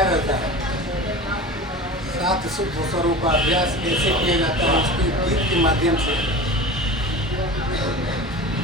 गाया रहता है। 7 शुद्ध स्वरों का अभ्यास कैसे किया जाता है उसके गीत के माध्यम से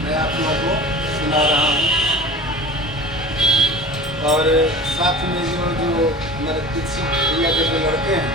मैं आप लोगों को सुना रहा हूँ। और साथ में जो हमारे कृषि भैया के जो लड़के हैं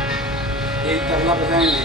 यही तबला बजाएंगे।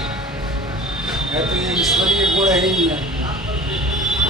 है तो ये ईश्वरीय गुण है ही है,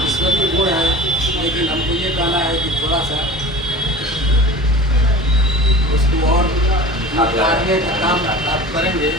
ईश्वरीय गुण है, लेकिन हमको ये कहना है कि थोड़ा सा उसको और आगे का काम आप करेंगे।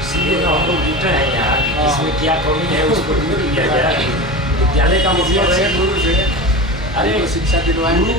इसलिए तो हम लोग जुटे हैं यहाँ, इसमें क्या कमी है उसको दूर किया जाए। विद्यालय का मतलब है गुरु से अरे शिक्षा दिलवाएंगे।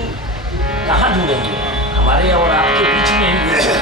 कहाँ जुड़ेंगे, हमारे और आपके बीच में ही जुड़े हैं।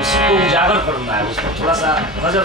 उसी को उजागर करना है, उसको थोड़ा सा नजर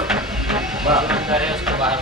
करें उसको बाहर।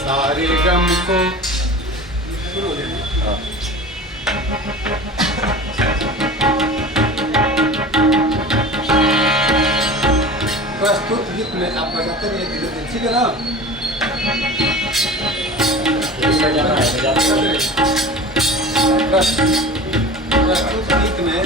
सारे गम को शुरू हो जाए। प्रस्तुत गीत में आप बजाते रहिए धीरे धीरे, ठीक है ना? प्रस्तुत गीत में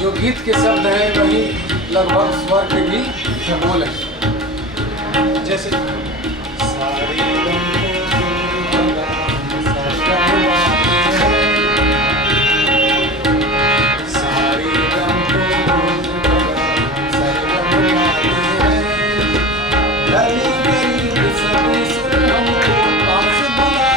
जो गीत के शब्द हैं वही लगभग स्वर के भी बोल है। जैसे